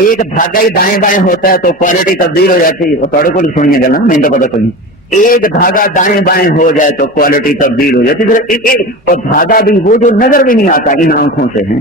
ایک دھاگا ہی دائیں بائیں ہوتا ہے تو کوالٹی تبدیل ہو جاتی ہے، وہ تھوڑے کو سنیے گا نا، میں تو پتا کوئی ایک دھاگا دائیں بائیں ہو جائے تو کوالٹی تبدیل ہو جاتی ہے، اور دھاگا بھی وہ جو نظر بھی نہیں آتا ان آنکھوں سے ہے۔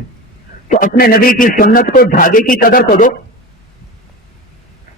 تو اپنے نبی کی سنت کو، دھاگے کی قدر کو دو،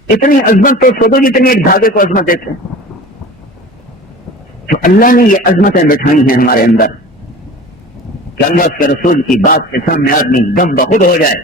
اتنی عظمت تو سو دو جتنی ایک دھاگے کو عظمت دیتے ہیں۔ تو اللہ نے یہ عظمتیں بٹھائی ہیں ہمارے اندر کہ اللہ کے رسول کی بات کے سامنے آدمی دم بخود ہو جائے۔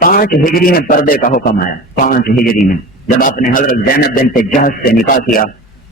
5 ہجری میں پردے کا حکم آیا، 5 ہجری میں جب آپ نے حضرت زینب بنت جہش سے نکاح کیا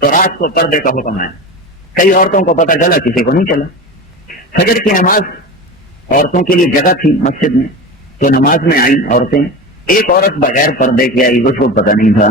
تو رات کو پردے کا حکم آیا۔ کئی عورتوں کو پتہ چلا، کسی کو نہیں چلا۔ فجر کی نماز عورتوں کے لیے جگہ تھی مسجد میں، تو نماز میں آئی عورتیں، ایک عورت بغیر پردے کی آئی، اس کو پتہ نہیں تھا،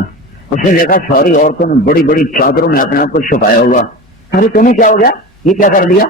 اس نے دیکھا ساری عورتوں نے بڑی بڑی چادروں میں اپنے آپ کو چھپایا ہوا۔ ارے تمہیں کیا ہو گیا، یہ کیا کر دیا؟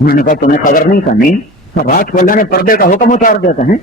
انہوں نے کہا تمہیں خبر نہیں تھا؟ نہیں، رات کو اللہ نے پردے کا حکم اتار دیتا ہے،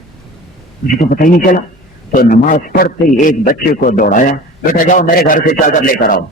مجھے تو پتہ ہی نہیں چلا۔ تو نماز پڑھتے ہی ایک بچے کو دوڑایا، بیٹا جاؤ میرے گھر سے چادر لے کر آؤ۔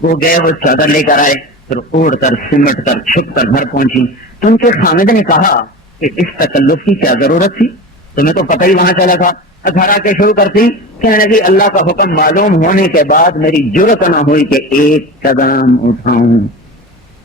وہ گئے، وہ چادر لے کر آئے، پھر اوڑھ کر سمٹ کر چھپ کر گھر پہنچی تو ان کے خامد نے کہا کہ اس تکلف کی کیا ضرورت تھی، تمہیں تو پتہ ہی وہاں چلا تھا۔ گھر آ کے شروع کرتی کہنے لگی اللہ کا حکم معلوم ہونے کے بعد میری جرأت نہ ہوئی کہ ایک قدم اٹھاؤں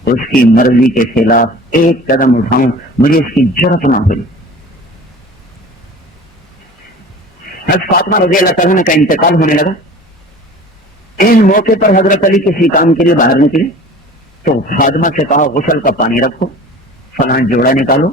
اس کی مرضی کے خلاف، ایک قدم اٹھاؤں، مجھے اس کی جرأت نہ ہوئی۔ حضرت فاطمہ رضی اللہ تعالیٰ کا انتقال ہونے لگا۔ ان موقع پر حضرت علی کسی کام کے لیے باہر نکلے تو خادمہ سے کہا غسل کا پانی رکھو، فلاں جوڑا نکالو،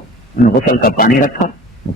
غسل کا پانی رکھا،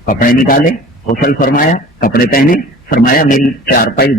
کپڑے نکالے، غسل فرمایا، کپڑے پہنے، فرمایا میری چارپائی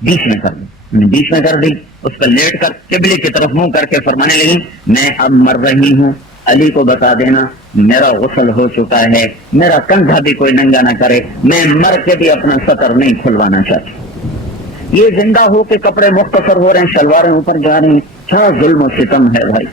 بیچ میں کر دو، بیچ میں کر دی، اس پر لیٹ کر قبلے کی طرف منہ کر کے فرمانے لگی میں اب مر رہی ہوں، علی کو بتا دینا میرا غسل ہو چکا ہے، میرا کندھا بھی کوئی ننگا نہ کرے، میں مر کے بھی اپنا سطر نہیں کھلوانا چاہتی۔ یہ زندہ ہو کے کپڑے مختصر ہو رہے ہیں، شلواریں اوپر جا رہی ہیں، کیا ظلم و ستم ہے بھائی۔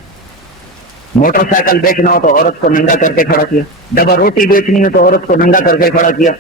موٹر سائیکل بیچنا ہو تو عورت کو ننگا کر کے کھڑا کیا، ڈبا روٹی بیچنی ہو تو عورت کو ننگا کر کے کھڑا کیا،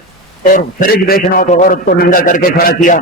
اور فریج بیچنا ہو تو عورت کو ننگا کر کے کھڑا کیا،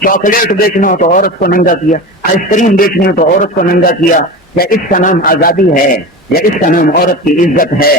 چاکلیٹ بیچنا ہو تو عورت کو ننگا کیا، آئس کریم بیچنی ہو تو عورت کو ننگا کیا۔ یا اس کا نام آزادی ہے، یا اس کا نام عورت کی عزت ہے؟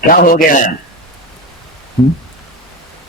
کیا ہو گیا،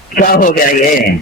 کیا ہو گیا یہ؟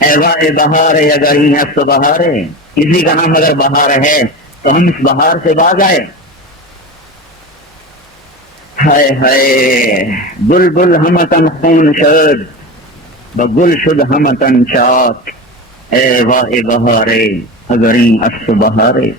اے واہ بہار ہے اگر یہ تو بہار ہے، کسی کا نام اگر بہار ہے تو ہم اس بہار سے باز آئے۔ ہائے ہائے بلبل ہمتن خون شد بگل شد ہمتن چاک، اے واہ بہارے اگر اس بہارے۔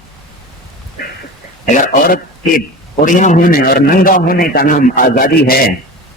اگر عورت کے اڑیاں ہونے اور ننگا ہونے کا نام آزادی ہے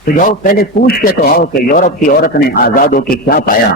تو جاؤ پہلے پوچھ کے تو آؤ کہ یورپ کی عورت نے آزاد ہو کے کیا پایا۔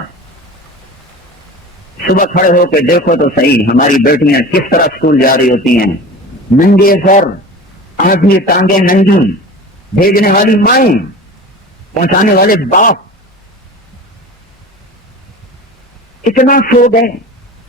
صبح کھڑے ہو کے دیکھو تو صحیح ہماری بیٹیاں کس طرح اسکول جا رہی ہوتی ہیں، ننگے سر، آدھی ٹانگیں ننگی، بھیجنے والی مائیں، پہنچانے والے باپ، اتنا سو گئے،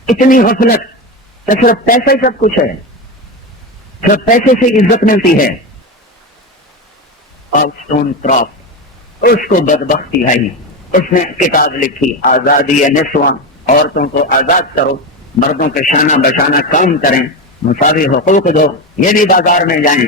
اتنی غفلت کہ صرف پیسہ ہی سب کچھ ہے، صرف پیسے سے عزت ملتی ہے۔ اسٹون کرافٹ، اس کو بدبختی آئی، اس نے کتاب لکھی آزادی نسواں، عورتوں کو آزاد کرو، مردوں کے شانہ بشانہ کام کریں، مساوی حقوق دو، یہ بھی بازار میں جائیں۔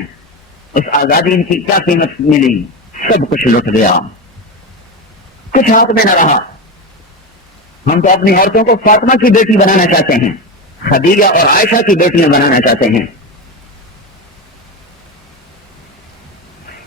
اس آزادی ان کی کیا قیمت ملی؟ سب کچھ لٹ گیا، کچھ ہاتھ میں نہ رہا۔ ہم تو اپنی عورتوں کو فاطمہ کی بیٹی بنانا چاہتے ہیں، خدیجہ اور عائشہ کی بیٹیاں بنانا چاہتے ہیں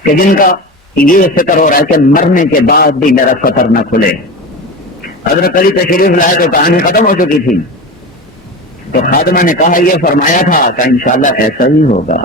کہ جن کا یہ فکر ہو رہا ہے کہ مرنے کے بعد بھی میرا سطر نہ کھلے۔ حضرت علی تشریف لائے تو کہانی ختم ہو چکی تھی، تو خادمہ نے کہا یہ فرمایا تھا کہ انشاءاللہ ایسا ہی ہوگا،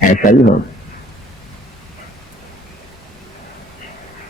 ایسا ہی ہوگا۔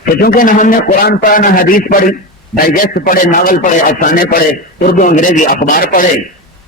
تو چونکہ نہ ہم نے قرآن پڑھا، نہ حدیث پڑھی، ڈائجسٹ پڑھے، ناول پڑھے، افسانے پڑھے، اردو انگریزی اخبار پڑھے،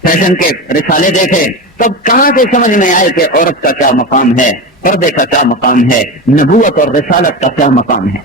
فیشن کے رسالے دیکھے، تب کہاں سے سمجھ میں آئے کہ عورت کا کیا مقام ہے، پردے کا کیا مقام ہے، نبوت اور رسالت کا کیا مقام ہے؟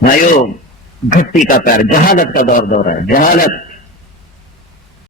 بھائیو، گھٹی کا پیر، جہالت کا دور ہے، جہالت